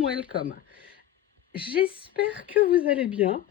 welcome. J'espère que vous allez bien.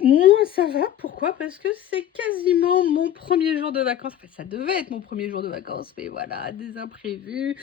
Moi, ça va. Pourquoi? Parce que c'est quasiment mon premier jour de vacances. Enfin, ça devait être mon premier jour de vacances, mais voilà, des imprévus.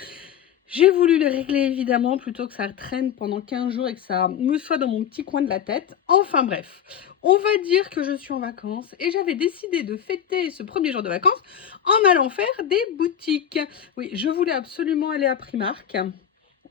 J'ai voulu les régler, évidemment, plutôt que ça traîne pendant 15 jours et que ça me soit dans mon petit coin de la tête. Enfin bref, on va dire que je suis en vacances et j'avais décidé de fêter ce premier jour de vacances en allant faire des boutiques. Oui, je voulais absolument aller à Primark.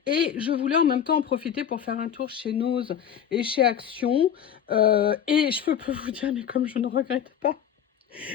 Et je voulais en même temps en profiter pour faire un tour chez Nose et chez Action. Et je peux vous dire, mais comme je ne regrette pas,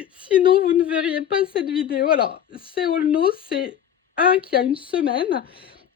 sinon vous ne verriez pas cette vidéo. Alors, c'est All Nose, c'est un qui a une semaine,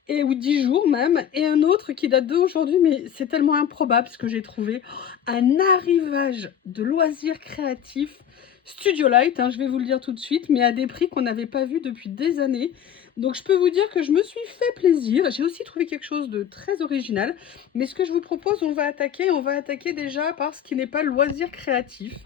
ou 10 jours même, et un autre qui date d'aujourd'hui, mais c'est tellement improbable ce que j'ai trouvé. Un arrivage de loisirs créatifs, Studio Light, je vais vous le dire tout de suite, mais à des prix qu'on n'avait pas vus depuis des années. Donc je peux vous dire que je me suis fait plaisir. J'ai aussi trouvé quelque chose de très original. Mais ce que je vous propose, on va attaquer déjà par ce qui n'est pas le loisir créatif.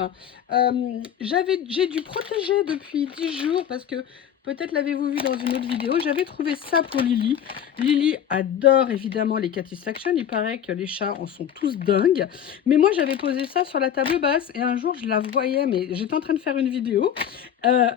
J'ai dû protéger depuis 10 jours parce que peut-être l'avez-vous vu dans une autre vidéo. J'avais trouvé ça pour Lily. Lily adore évidemment les Catisfaction. Il paraît que les chats en sont tous dingues. Mais moi, j'avais posé ça sur la table basse. Et un jour, je la voyais, mais j'étais en train de faire une vidéo.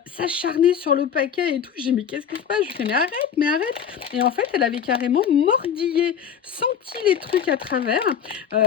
S'acharner sur le paquet et tout. J'ai dit, mais qu'est-ce qui se passe? Je lui fais, mais arrête. Et en fait, elle avait carrément mordillé, senti les trucs à travers.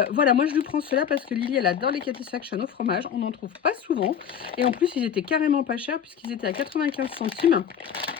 Voilà, moi, je lui prends cela parce que Lily, elle adore les Catisfaction au fromage. On n'en trouve pas souvent. Et en plus, ils étaient carrément pas chers puisqu'ils étaient à 95 centimes.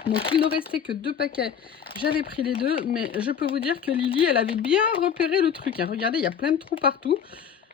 Donc, il ne restait que 2 paquets. J'avais pris les 2, mais je peux vous dire que Lily, elle avait bien repéré le truc. Regardez, il y a plein de trous partout.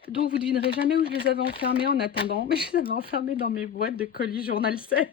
Donc, vous ne devinerez jamais où je les avais enfermés en attendant. Mais je les avais enfermés dans mes boîtes de colis journal C.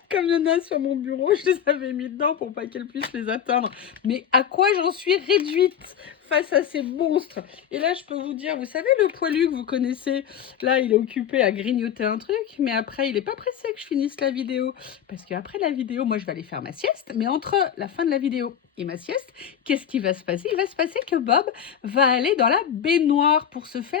Comme il y en a sur mon bureau, je les avais mis dedans pour pas qu'elle puisse les atteindre. Mais à quoi j'en suis réduite face à ces monstres? Et là, je peux vous dire, vous savez le poilu que vous connaissez? Là, il est occupé à grignoter un truc, mais après, il n'est pas pressé que je finisse la vidéo. Parce qu'après la vidéo, moi, je vais aller faire ma sieste. Mais entre la fin de la vidéo et ma sieste, qu'est-ce qui va se passer? Il va se passer que Bob va aller dans la baignoire pour se faire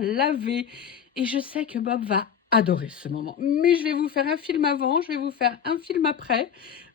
laver. Et je sais que Bob va adorer ce moment. Mais je vais vous faire un film avant, je vais vous faire un film après.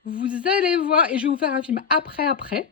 Vous allez voir, et je vais vous faire un film après, après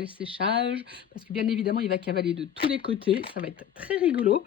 le séchage, parce que bien évidemment, il va cavaler de tous les côtés. Ça va être très rigolo.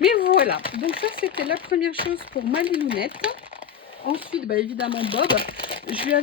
Mais voilà, donc ça, c'était la première chose pour ma Lilounette. Ensuite, bah, évidemment, Bob, je lui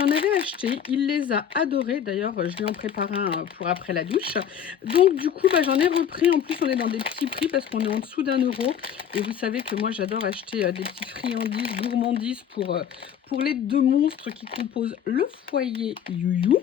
en avais acheté. Il les a adorés. D'ailleurs, je lui en prépare un pour après la douche. Donc, du coup, bah, j'en ai repris. En plus, on est dans des petits prix parce qu'on est en dessous d'1 euro. Et vous savez que moi, j'adore acheter des petites friandises, gourmandises pour les 2 monstres qui composent le foyer You.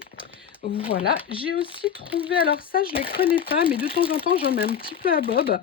Voilà. J'ai aussi trouvé, alors ça, je ne les connais pas, mais de temps en temps, j'en mets un petit peu à Bob.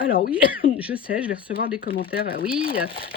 Alors oui, je sais, je vais recevoir des commentaires. Oui,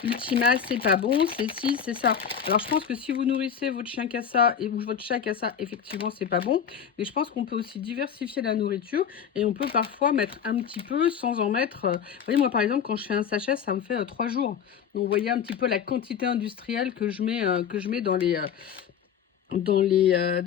Ultima, c'est pas bon, c'est ci, c'est ça. Alors je pense que si vous nourrissez votre chien cassa et votre chat cassa, effectivement, c'est pas bon. Mais je pense qu'on peut aussi diversifier la nourriture et on peut parfois mettre un petit peu sans en mettre. Vous voyez, moi par exemple, quand je fais un sachet, ça me fait 3 jours. Donc vous voyez un petit peu la quantité industrielle que je mets dans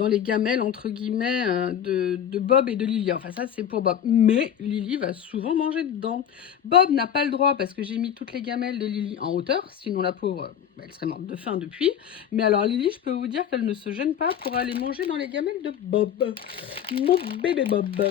les gamelles entre guillemets de Bob et de Lily. Enfin ça c'est pour Bob, mais Lily va souvent manger dedans. Bob n'a pas le droit parce que j'ai mis toutes les gamelles de Lily en hauteur, sinon la pauvre elle serait morte de faim depuis. Mais alors Lily, je peux vous dire qu'elle ne se gêne pas pour aller manger dans les gamelles de Bob, mon bébé Bob.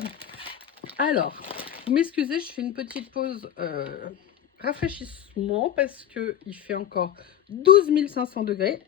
Alors vous m'excusez, je fais une petite pause rafraîchissement parce que il fait encore 12 500 degrés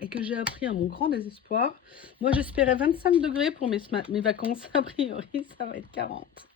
et que j'ai appris à mon grand désespoir. Moi, j'espérais 25 degrés pour mes vacances. A priori, ça va être 40.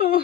Oh,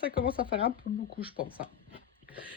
ça commence à faire un peu beaucoup, je pense.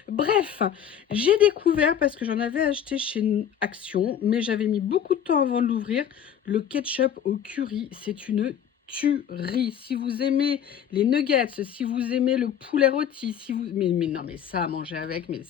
Bref, j'ai découvert, parce que j'en avais acheté chez Action, mais j'avais mis beaucoup de temps avant de l'ouvrir, le ketchup au curry. C'est une tuerie. Si vous aimez les nuggets, si vous aimez le poulet rôti, si vous... Mais non, mais ça à manger avec, mais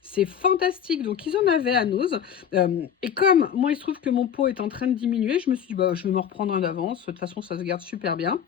c'est fantastique. Donc, ils en avaient à Nose. Et comme moi, il se trouve que mon pot est en train de diminuer, je me suis dit, bah, je vais m'en reprendre un d'avance. De toute façon, ça se garde super bien.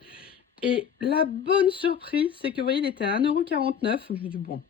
Et la bonne surprise, c'est que, vous voyez, il était à 1,49 €. Je me suis dit, bon,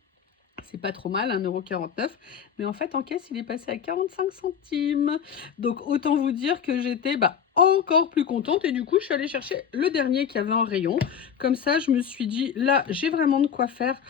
c'est pas trop mal, 1,49 €. Mais en fait, en caisse, il est passé à 45 centimes. Donc, autant vous dire que j'étais encore plus contente. Et du coup, je suis allée chercher le dernier qu'il y avait en rayon. Comme ça, je me suis dit, là, j'ai vraiment de quoi faire.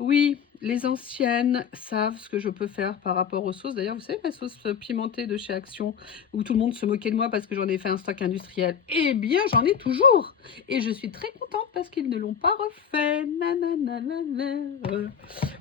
Oui, les anciennes savent ce que je peux faire par rapport aux sauces. D'ailleurs, vous savez, ma sauce pimentée de chez Action, où tout le monde se moquait de moi parce que j'en ai fait un stock industriel. Eh bien, j'en ai toujours. Et je suis très contente parce qu'ils ne l'ont pas refait. Nanana.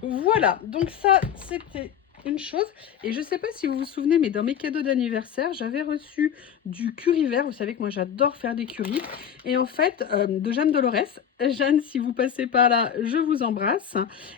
Voilà, donc ça, c'était une chose. Et je ne sais pas si vous vous souvenez, mais dans mes cadeaux d'anniversaire, j'avais reçu du curry vert. Vous savez que moi, j'adore faire des currys. Et en fait, de Jeanne Dolores. Jeanne, si vous passez par là, je vous embrasse.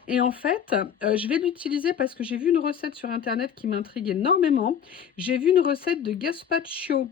Et en fait, je vais l'utiliser parce que j'ai vu une recette sur Internet qui m'intrigue énormément. J'ai vu une recette de gazpacho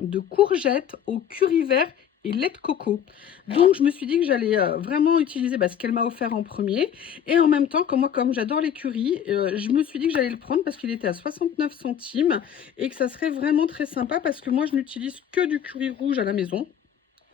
de courgettes au curry vert et lait de coco. Donc je me suis dit que j'allais vraiment utiliser ce qu'elle m'a offert en premier. Et en même temps, comme moi, comme j'adore les currys, je me suis dit que j'allais le prendre parce qu'il était à 69 centimes et que ça serait vraiment très sympa parce que moi, je n'utilise que du curry rouge à la maison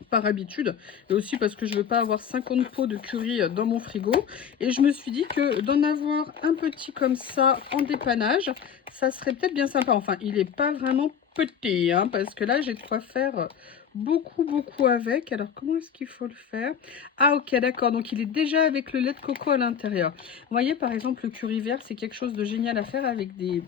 par habitude, et aussi parce que je ne veux pas avoir 50 pots de curry dans mon frigo. Et je me suis dit que d'en avoir un petit comme ça en dépannage, ça serait peut-être bien sympa. Enfin, il n'est pas vraiment petit, hein, parce que là, j'ai de quoi faire beaucoup avec. Alors, comment est-ce qu'il faut le faire? Ah, ok, d'accord. Donc, il est déjà avec le lait de coco à l'intérieur. Vous voyez, par exemple, le curry vert, c'est quelque chose de génial à faire avec des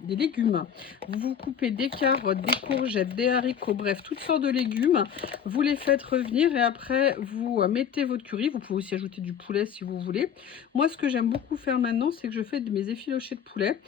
légumes. Vous coupez des carottes, des courgettes, des haricots, bref, toutes sortes de légumes. Vous les faites revenir et après, vous mettez votre curry. Vous pouvez aussi ajouter du poulet si vous voulez. Moi, ce que j'aime beaucoup faire maintenant, c'est que je fais mes effilochés de poulet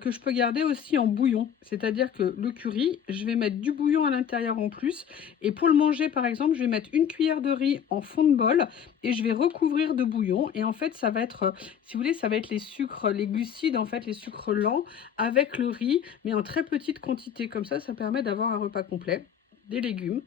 que je peux garder aussi en bouillon. C'est-à-dire que le curry, je vais mettre du bouillon à l'intérieur en plus. Et pour le manger, par exemple, je vais mettre une cuillère de riz en fond de bol et je vais recouvrir de bouillon. Et en fait, ça va être, si vous voulez, ça va être les sucres, les glucides, en fait, les sucres lents avec le riz, mais en très petite quantité. Comme ça permet d'avoir un repas complet, des légumes,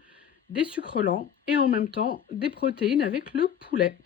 des sucres lents et en même temps des protéines avec le poulet.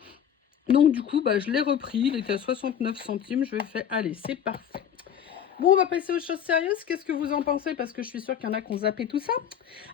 Donc du coup, je l'ai repris, il était à 69 centimes, je vais faire, allez, c'est parfait. Bon, on va passer aux choses sérieuses. Qu'est-ce que vous en pensez? Parce que je suis sûre qu'il y en a qui ont zappé tout ça.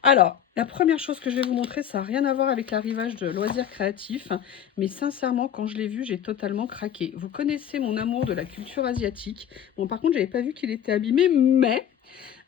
Alors, la première chose que je vais vous montrer, ça n'a rien à voir avec l'arrivage de Loisirs Créatifs. Mais sincèrement, quand je l'ai vu, j'ai totalement craqué. Vous connaissez mon amour de la culture asiatique. Bon, par contre, je n'avais pas vu qu'il était abîmé, mais...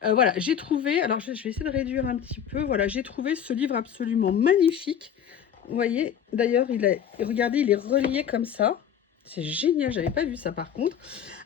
voilà, j'ai trouvé... Alors, je vais essayer de réduire un petit peu. Voilà, j'ai trouvé ce livre absolument magnifique. Vous voyez, d'ailleurs, regardez, il est relié comme ça. C'est génial, j'avais pas vu ça par contre.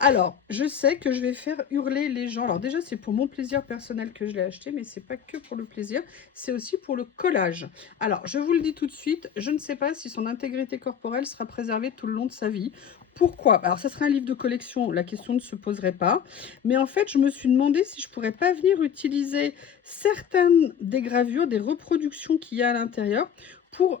Alors, je sais que je vais faire hurler les gens. Alors déjà, c'est pour mon plaisir personnel que je l'ai acheté, mais c'est pas que pour le plaisir, c'est aussi pour le collage. Alors, je vous le dis tout de suite, je ne sais pas si son intégrité corporelle sera préservée tout le long de sa vie. Pourquoi? Alors, ça serait un livre de collection, la question ne se poserait pas. Mais en fait, je me suis demandé si je pourrais pas venir utiliser certaines des gravures, des reproductions qu'il y a à l'intérieur pour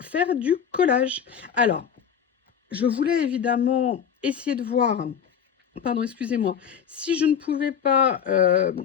faire du collage. Alors, je voulais évidemment essayer de voir, pardon, excusez-moi, si je ne pouvais pas,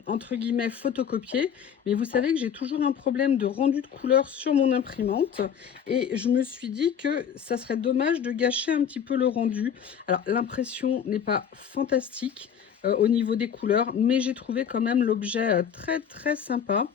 entre guillemets, photocopier, mais vous savez que j'ai toujours un problème de rendu de couleur sur mon imprimante, et je me suis dit que ça serait dommage de gâcher un petit peu le rendu. Alors, l'impression n'est pas fantastique au niveau des couleurs, mais j'ai trouvé quand même l'objet très sympa.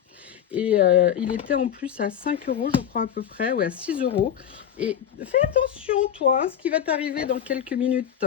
Et il était en plus à 5 euros, je crois à peu près, ou à 6 euros. Et fais attention, toi, ce qui va t'arriver dans quelques minutes.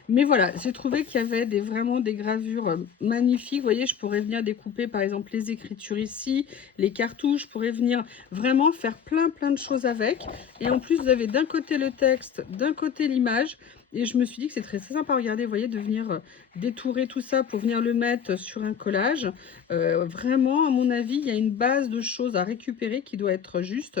Mais voilà, j'ai trouvé qu'il y avait vraiment des gravures magnifiques. Vous voyez, je pourrais venir découper par exemple les écritures ici, les cartouches. Je pourrais venir vraiment faire plein de choses avec. Et en plus, vous avez d'un côté le texte, d'un côté l'image. Et je me suis dit que c'est très sympa à regarder, vous voyez, de venir détourer tout ça pour venir le mettre sur un collage. Vraiment, à mon avis, il y a une base de choses à récupérer qui doit être juste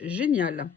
géniale.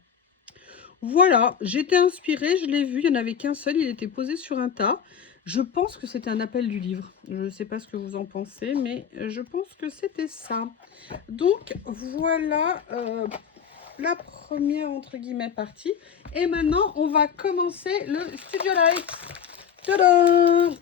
Voilà, j'étais inspirée, je l'ai vu, il n'y en avait qu'un seul, il était posé sur un tas. Je pense que c'était un appel du livre. Je ne sais pas ce que vous en pensez, mais je pense que c'était ça. Donc, voilà la première, entre guillemets, partie. Et maintenant, on va commencer le Studio Light. Tadam!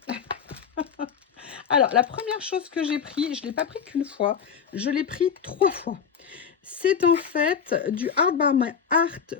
Alors, la première chose que j'ai pris, je ne l'ai pas pris qu'une fois, je l'ai pris 3 fois. C'est en fait du Art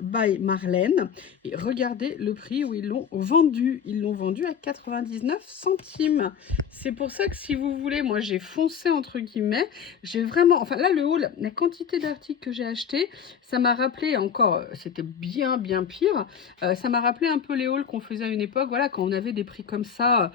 by Marlène. Et regardez le prix où ils l'ont vendu. Ils l'ont vendu à 99 centimes. C'est pour ça que si vous voulez, moi j'ai foncé entre guillemets. J'ai vraiment, enfin là le haul, la quantité d'articles que j'ai acheté, ça m'a rappelé encore, c'était bien pire. Ça m'a rappelé un peu les hauls qu'on faisait à une époque, voilà, quand on avait des prix comme ça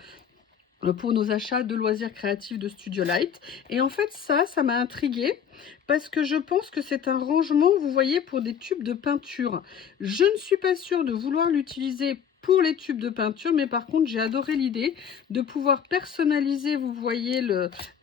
pour nos achats de loisirs créatifs de Studio Light. Et en fait ça m'a intriguée parce que je pense que c'est un rangement, vous voyez, pour des tubes de peinture. Je ne suis pas sûre de vouloir l'utiliser pour les tubes de peinture, mais par contre j'ai adoré l'idée de pouvoir personnaliser, vous voyez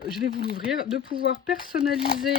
je vais vous l'ouvrir, de pouvoir personnaliser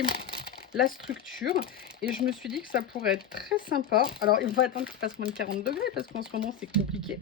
la structure, et je me suis dit que ça pourrait être très sympa. Alors il va attendre qu'il fasse moins de 40 degrés parce qu'en ce moment c'est compliqué.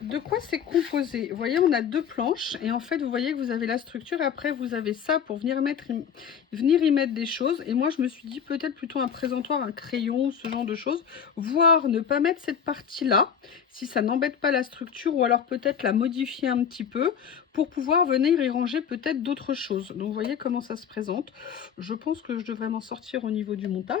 De quoi c'est composé? Vous voyez, on a 2 planches et en fait, vous voyez que vous avez la structure et après vous avez ça pour venir y mettre des choses. Et moi, je me suis dit peut-être plutôt un présentoir, un crayon, ce genre de choses, voire ne pas mettre cette partie-là si ça n'embête pas la structure, ou alors peut-être la modifier un petit peu pour pouvoir venir y ranger peut-être d'autres choses. Donc, vous voyez comment ça se présente. Je pense que je devrais m'en sortir au niveau du montage,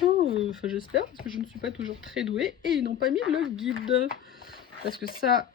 hein. Enfin, j'espère, parce que je ne suis pas toujours très douée et ils n'ont pas mis le guide. Parce que ça,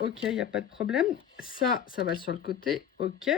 ok, il n'y a pas de problème. Ça va sur le côté, ok.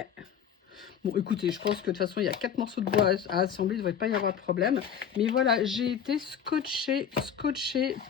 Bon, écoutez, je pense que de toute façon, il y a 4 morceaux de bois à assembler, il ne devrait pas y avoir de problème. Mais voilà, j'ai été scotchée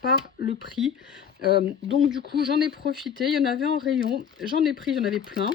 par le prix. Donc, du coup, j'en ai profité. Il y en avait en rayon. J'en ai pris, j'en avais plein.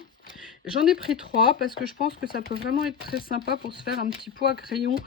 J'en ai pris 3 parce que je pense que ça peut vraiment être très sympa pour se faire un petit pot à crayon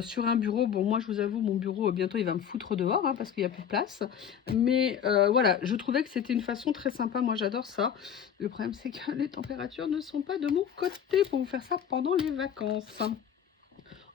sur un bureau. Bon, moi, je vous avoue, mon bureau, bientôt, il va me foutre dehors hein, parce qu'il n'y a plus de place. Mais voilà, je trouvais que c'était une façon très sympa. Moi, j'adore ça. Le problème, c'est que les températures ne sont pas de mon côté pour vous faire ça pendant les vacances.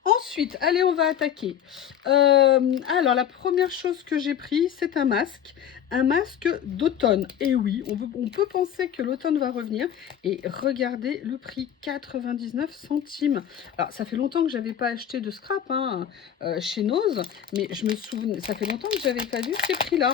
Ensuite, allez, on va attaquer. Alors, la première chose que j'ai pris, c'est un masque. Un masque d'automne. Et oui, on peut penser que l'automne va revenir. Et regardez le prix, 99 centimes. Alors, ça fait longtemps que je n'avais pas acheté de scrap hein, chez Nose. Mais je me souviens, ça fait longtemps que je n'avais pas vu ces prix-là.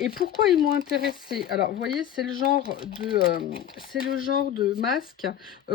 Et pourquoi ils m'ont intéressé? Alors, vous voyez, c'est le genre de masque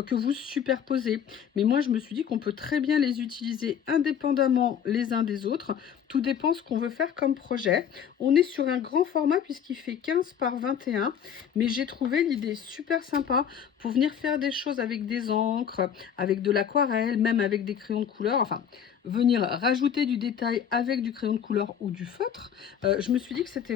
que vous superposez. Mais moi, je me suis dit qu'on peut très bien les utiliser indépendamment les uns des autres. Tout dépend ce qu'on veut faire comme projet. On est sur un grand format puisqu'il fait 15 par 21. Mais j'ai trouvé l'idée super sympa pour venir faire des choses avec des encres, avec de l'aquarelle, même avec des crayons de couleur. Enfin, venir rajouter du détail avec du crayon de couleur ou du feutre. Je me suis dit que c'était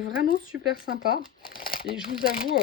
vraiment super sympa. Et je vous avoue...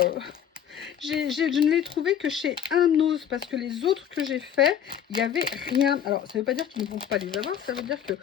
je ne l'ai trouvé que chez un Nose parce que les autres que j'ai fait, il n'y avait rien. Alors, ça ne veut pas dire qu'ils ne vont pas les avoir, ça veut dire que ou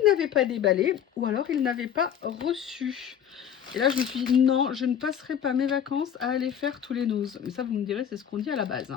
ils n'avaient pas déballé ou alors ils n'avaient pas reçu. Et là, je me suis dit non, je ne passerai pas mes vacances à aller faire tous les Nose. Mais ça, vous me direz, c'est ce qu'on dit à la base.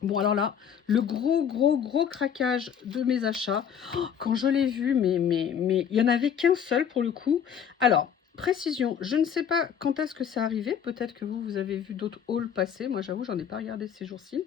Bon, alors là, le gros craquage de mes achats. Oh, quand je l'ai vu, mais il n'y en avait qu'un seul pour le coup. Alors, précision, je ne sais pas quand est-ce que c'est arrivé. Peut-être que vous avez vu d'autres hauls passer. Moi, j'avoue, j'en ai pas regardé ces jours-ci.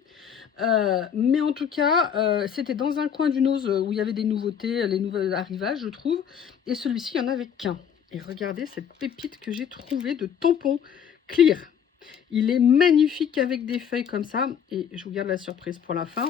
Mais en tout cas, c'était dans un coin du Nose où il y avait des nouveautés, les nouveaux arrivages, je trouve. Et celui-ci, il n'y en avait qu'un. Et regardez cette pépite que j'ai trouvée de tampon clear. Il est magnifique avec des feuilles comme ça. Et je vous garde la surprise pour la fin.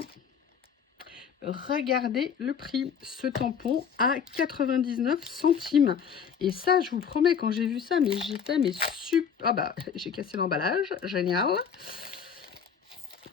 Regardez le prix. Ce tampon à 99 centimes. Et ça, je vous promets, quand j'ai vu ça, mais j'étais super... Ah bah, j'ai cassé l'emballage. Génial.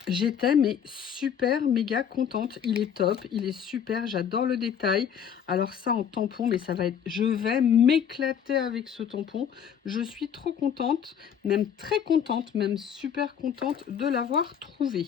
J'étais super méga contente. Il est top, il est super, j'adore le détail. Alors ça en tampon, mais ça va être... Je vais m'éclater avec ce tampon. Je suis trop contente, même très contente, même super contente de l'avoir trouvé.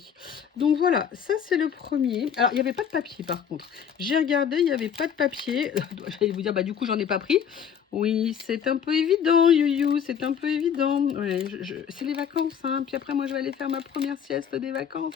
Donc voilà, ça c'est le premier. Alors il n'y avait pas de papier par contre. J'ai regardé, il n'y avait pas de papier. J'allais vous dire, bah du coup j'en ai pas pris. Oui, c'est un peu évident, Youyou, c'est un peu évident. Ouais, c'est les vacances, hein. Puis après, moi, je vais aller faire ma première sieste des vacances.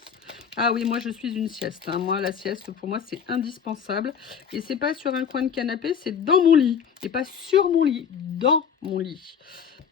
Ah oui, moi, je suis une sieste, hein. Moi, la sieste, pour moi, c'est indispensable. Et c'est pas sur un coin de canapé, c'est dans mon lit. Et pas sur mon lit, dans mon lit.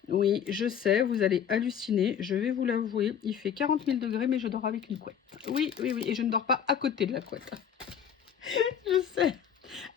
Oui, je sais, vous allez halluciner, je vais vous l'avouer. Il fait 40 000 degrés, mais je dors avec une couette. Oui, et je ne dors pas à côté de la couette. Je sais.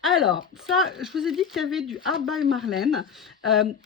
Alors, ça, je vous ai dit qu'il y avait du Art by Marlène.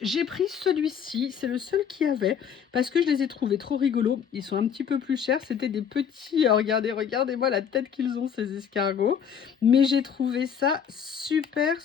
J'ai pris celui-ci, c'est le seul qu'il y avait, parce que je les ai trouvés trop rigolos. Ils sont un petit peu plus chers, c'était des petits... regardez-moi la tête qu'ils ont, ces escargots. Mais j'ai trouvé ça super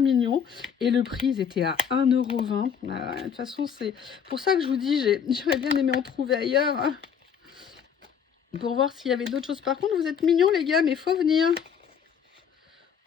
mignon. Et le prix, ils étaient à 1,20 €. De toute façon, c'est pour ça que je vous dis, j'aurais bien aimé en trouver ailleurs. Hein, pour voir s'il y avait d'autres choses. Par contre, vous êtes mignons, les gars, mais il faut venir.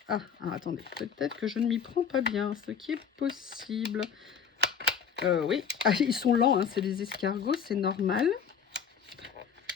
Ah, alors attendez, peut-être que je ne m'y prends pas bien, ce qui est possible. Oui, ah, ils sont lents, hein, c'est des escargots, c'est normal.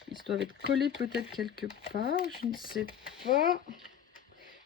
Ils doivent être collés peut-être quelque part, je ne sais pas.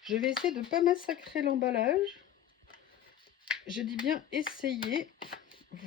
Je vais essayer de ne pas massacrer l'emballage. Je dis bien essayer.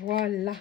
Voilà.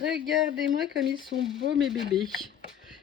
Regardez-moi comme ils sont beaux mes bébés.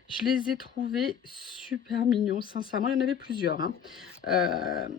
Je les ai trouvés super mignons, sincèrement. Il y en avait plusieurs, hein.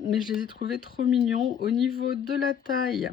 Mais je les ai trouvés trop mignons. Au niveau de la taille,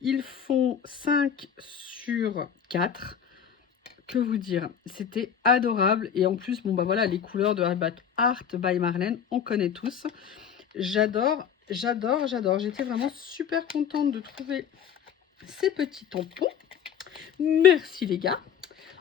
ils font 5 sur 4. Que vous dire, c'était adorable. Et en plus, bon bah voilà, les couleurs de Art by Marlène, on connaît tous. J'adore, j'adore, j'adore. J'étais vraiment super contente de trouver ces petits tampons. Merci les gars.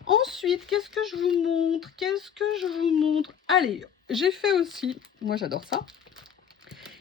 Ensuite, qu'est-ce que je vous montre? Qu'est-ce que je vous montre? Allez, j'ai fait aussi, moi j'adore ça.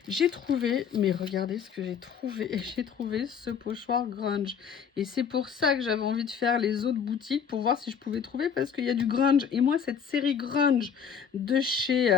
J'ai trouvé, mais regardez ce que j'ai trouvé. J'ai trouvé ce pochoir grunge. Et c'est pour ça que j'avais envie de faire les autres boutiques pour voir si je pouvais trouver parce qu'il y a du grunge. Et moi, cette série grunge de chez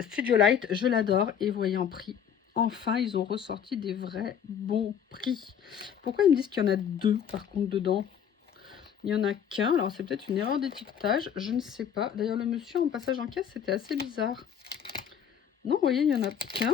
Studio Light, je l'adore. Et voyez en prix. Enfin, ils ont ressorti des vrais bons prix. Pourquoi ils me disent qu'il y en a deux par contre dedans? Il n'y en a qu'un. Alors, c'est peut-être une erreur d'étiquetage. Je ne sais pas. D'ailleurs, le monsieur en passage en caisse, c'était assez bizarre. Non, vous voyez, il n'y en a qu'un.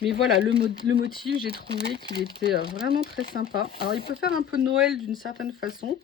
Mais voilà, le motif, j'ai trouvé qu'il était vraiment très sympa. Alors, il peut faire un peu Noël d'une certaine façon,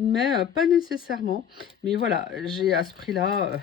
mais pas nécessairement. Mais voilà, j'ai à ce prix-là,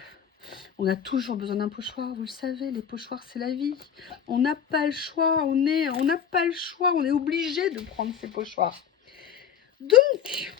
on a toujours besoin d'un pochoir. Vous le savez, les pochoirs, c'est la vie. On n'a pas le choix, on n'a pas le choix, on est obligé de prendre ces pochoirs. Donc,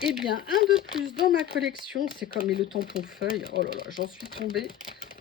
eh bien, un de plus dans ma collection, c'est comme le tampon feuille. Oh là là, j'en suis tombée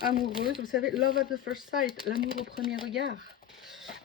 amoureuse. Vous savez, love at the first sight, l'amour au premier regard.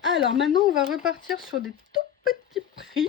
Alors, maintenant, on va repartir sur des tout petits prix.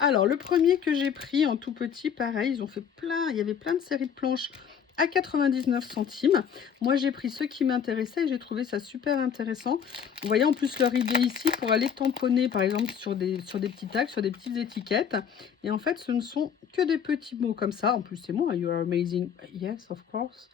Alors, le premier que j'ai pris en tout petit, pareil, ils ont fait plein, il y avait plein de séries de planches à 99 centimes. Moi, j'ai pris ceux qui m'intéressaient et j'ai trouvé ça super intéressant. Vous voyez en plus leur idée ici pour aller tamponner, par exemple, sur des petits tags, sur des petites étiquettes. Et en fait, ce ne sont que des petits mots comme ça. En plus, c'est moi, you are amazing. Yes, of course.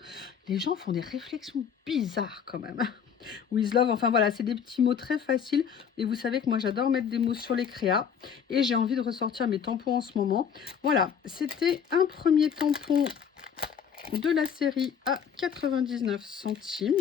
Les gens font des réflexions bizarres quand même. With love, enfin voilà, c'est des petits mots très faciles. Et vous savez que moi, j'adore mettre des mots sur les créas. Et j'ai envie de ressortir mes tampons en ce moment. Voilà, c'était un premier tampon de la série à 99 centimes.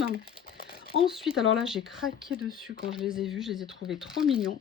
Ensuite, alors là, j'ai craqué dessus quand je les ai vus. Je les ai trouvés trop mignons.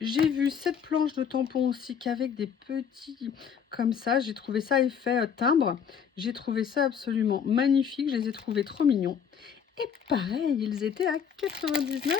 J'ai vu cette planche de tampons aussi qu'avec des petits comme ça. J'ai trouvé ça effet timbre. J'ai trouvé ça absolument magnifique. Je les ai trouvés trop mignons. Et pareil, ils étaient à 99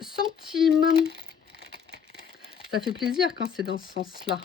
centimes. Ça fait plaisir quand c'est dans ce sens-là.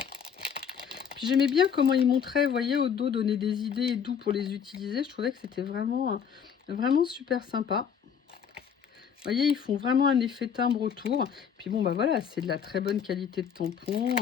Puis j'aimais bien comment ils montraient, vous voyez, au dos, donner des idées et d'où pour les utiliser. Je trouvais que c'était vraiment, vraiment super sympa. Vous voyez, ils font vraiment un effet timbre autour. Puis bon, bah voilà, c'est de la très bonne qualité de tampon.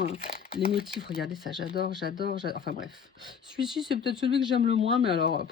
Les motifs, regardez ça, j'adore, j'adore, j'adore. Enfin bref, celui-ci, c'est peut-être celui que j'aime le moins, mais alors,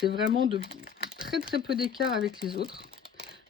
c'est vraiment de très très peu d'écart avec les autres.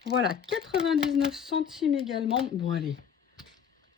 Voilà, 99 centimes également. Bon, allez.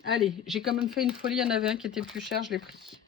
Allez, j'ai quand même fait une folie. Il y en avait un qui était plus cher, je l'ai pris.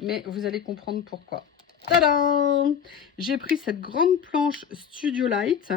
Mais vous allez comprendre pourquoi. Tadam! J'ai pris cette grande planche Studio Light.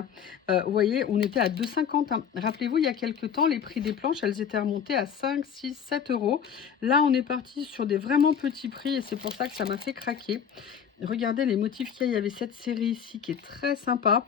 Vous voyez, on était à 2,50 €. Hein. Rappelez-vous, il y a quelques temps, les prix des planches, elles étaient remontées à 5, 6, 7 €. Là, on est parti sur des vraiment petits prix et c'est pour ça que ça m'a fait craquer. Regardez les motifs qu'il y a. Il y avait cette série ici qui est très sympa.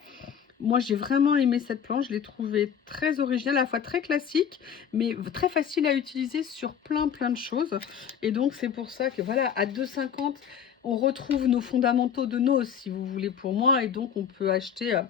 Moi, j'ai vraiment aimé cette planche. Je l'ai trouvée très originale, à la fois très classique, mais très facile à utiliser sur plein de choses. Et donc, c'est pour ça que, voilà, à 2,50 €, on retrouve nos fondamentaux de Nose, si vous voulez, pour moi. Et donc, on peut acheter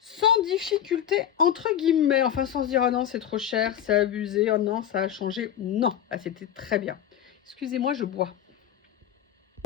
sans difficulté, entre guillemets. Enfin, sans se dire, oh non, c'est trop cher, c'est abusé, oh non, ça a changé. Non, ah, c'était très bien. Excusez-moi, je bois.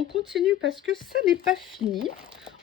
On continue parce que ça n'est pas fini.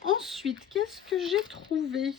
Ensuite, qu'est-ce que j'ai trouvé?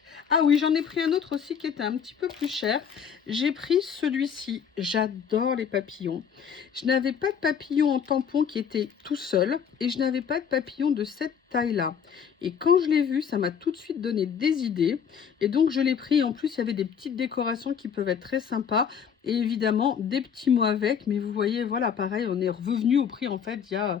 Ah oui, j'en ai pris un autre aussi qui était un petit peu plus cher. J'ai pris celui-ci. J'adore les papillons. Je n'avais pas de papillon en tampon qui était tout seul. Et je n'avais pas de papillon de cette taille-là. Et quand je l'ai vu, ça m'a tout de suite donné des idées. Et donc, je l'ai pris. En plus, il y avait des petites décorations qui peuvent être très sympas. Et évidemment, des petits mots avec. Mais vous voyez, voilà, pareil, on est revenu au prix, en fait, il y a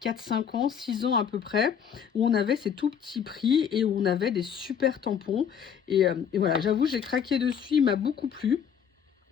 4, 5 ans, 6 ans à peu près, où on avait ces tout petits prix et où on avait des super tampons. Et voilà, j'avoue, j'ai craqué dessus, il m'a beaucoup plu.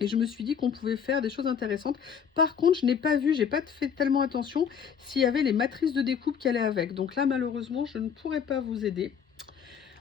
Et je me suis dit qu'on pouvait faire des choses intéressantes. Par contre, je n'ai pas vu, j'ai pas fait tellement attention s'il y avait les matrices de découpe qui allaient avec. Donc là, malheureusement, je ne pourrais pas vous aider.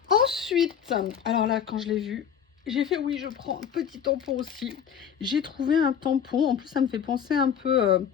Ensuite, alors là, quand je l'ai vu, j'ai fait oui, je prends un petit tampon aussi. J'ai trouvé un tampon, en plus ça me fait penser un peu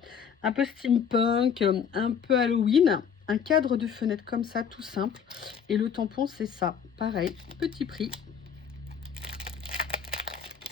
un peu steampunk, un peu Halloween. Un cadre de fenêtre comme ça, tout simple. Et le tampon, c'est ça. Pareil, petit prix.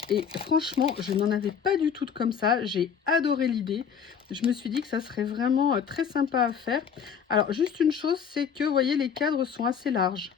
Et franchement, je n'en avais pas du tout de comme ça. J'ai adoré l'idée. Je me suis dit que ça serait vraiment très sympa à faire. Alors, juste une chose, c'est que, vous voyez, les cadres sont assez larges.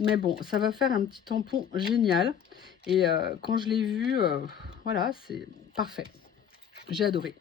Mais bon, ça va faire un petit tampon génial. Et quand je l'ai vu, voilà, c'est parfait. J'ai adoré.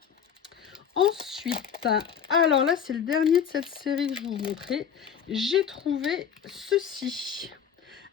Ensuite, alors là, c'est le dernier de cette série que je vais vous montrer. J'ai trouvé ceci.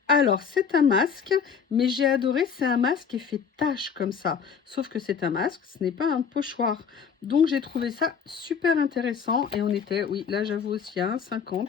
Alors, c'est un masque, mais j'ai adoré, c'est un masque qui fait tache comme ça. Sauf que c'est un masque, ce n'est pas un pochoir. Donc, j'ai trouvé ça super intéressant. Et on était, oui, là, j'avoue aussi, à 1,50 €.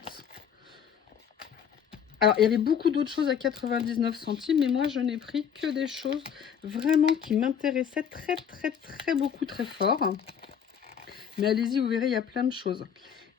Alors, il y avait beaucoup d'autres choses à 99 centimes, mais moi, je n'ai pris que des choses vraiment qui m'intéressaient très, très, très beaucoup, très fort. Mais allez-y, vous verrez, il y a plein de choses.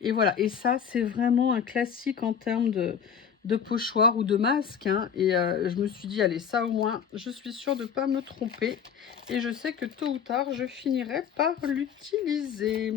Et voilà, et ça, c'est vraiment un classique en termes de pochoir ou de masque. Hein. Et je me suis dit, allez, ça au moins, je suis sûre de ne pas me tromper. Et je sais que tôt ou tard, je finirai par l'utiliser.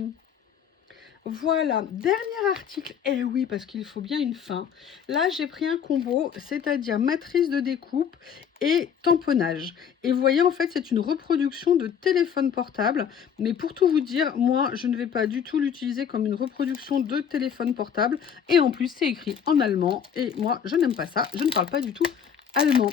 Voilà, dernier article, et oui, parce qu'il faut bien une fin. Là, j'ai pris un combo, c'est-à-dire matrice de découpe et tamponnage. Et vous voyez, en fait, c'est une reproduction de téléphone portable. Mais pour tout vous dire, moi, je ne vais pas du tout l'utiliser comme une reproduction de téléphone portable. Et en plus, c'est écrit en allemand. Et moi, je n'aime pas ça. Je ne parle pas du tout allemand.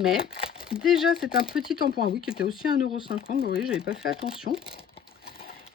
Mais déjà, c'est un petit tampon, ah oui, qui était aussi à 1,50 €. Vous voyez, je n'avais pas fait attention.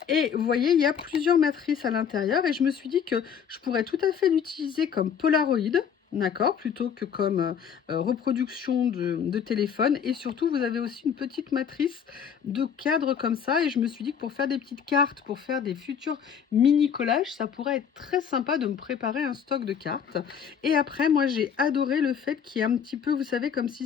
Et vous voyez, il y a plusieurs matrices à l'intérieur et je me suis dit que je pourrais tout à fait l'utiliser comme Polaroid, d'accord, plutôt que comme reproduction de téléphone. Et surtout, vous avez aussi une petite matrice de cadre comme ça. Et je me suis dit que pour faire des petites cartes, pour faire des futurs mini-collages, ça pourrait être très sympa de me préparer un stock de cartes. Et après, moi, j'ai adoré le fait qu'il y ait un petit peu, vous savez, comme si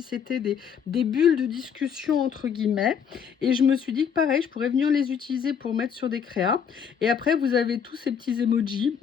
c'était des bulles de discussion entre guillemets. Et je me suis dit que pareil, je pourrais venir les utiliser pour mettre sur des créas. Et après, vous avez tous ces petits emojis.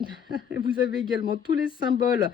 Vous avez également tous les symboles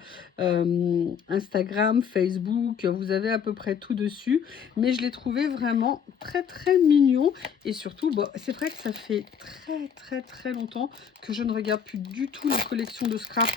Instagram, Facebook. Vous avez à peu près tout dessus. Mais je l'ai trouvé vraiment très, très mignon. Et surtout, bon, c'est vrai que ça fait très, très, très longtemps que je ne regarde plus du tout les collections de scrap.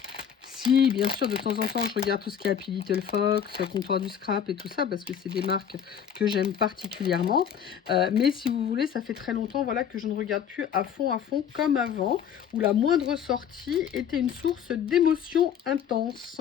Si, bien sûr, de temps en temps, je regarde tout ce qui est Happy Little Fox, Comptoir du Scrap et tout ça, parce que c'est des marques que j'aime particulièrement. Mais si vous voulez, ça fait très longtemps voilà, que je ne regarde plus à fond comme avant, où la moindre sortie était une source d'émotion intense.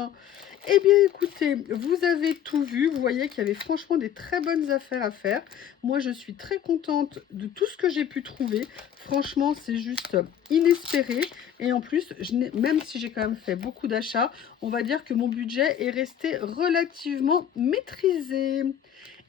Eh bien, écoutez, vous avez tout vu. Vous voyez qu'il y avait franchement des très bonnes affaires à faire. Moi, je suis très contente de tout ce que j'ai pu trouver. Franchement, c'est juste inespéré. Et en plus, même si j'ai quand même fait beaucoup d'achats, on va dire que mon budget est resté relativement maîtrisé.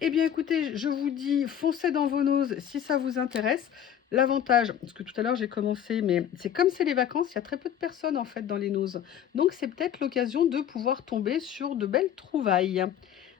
Eh bien, écoutez, je vous dis, foncez dans vos noses si ça vous intéresse. L'avantage, parce que tout à l'heure j'ai commencé, mais c'est comme c'est les vacances, il y a très peu de personnes en fait dans les noses. Donc c'est peut-être l'occasion de pouvoir tomber sur de belles trouvailles.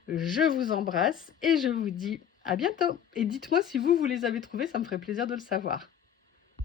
Je vous embrasse et je vous dis à bientôt. Et dites-moi si vous les avez trouvées, ça me ferait plaisir de le savoir.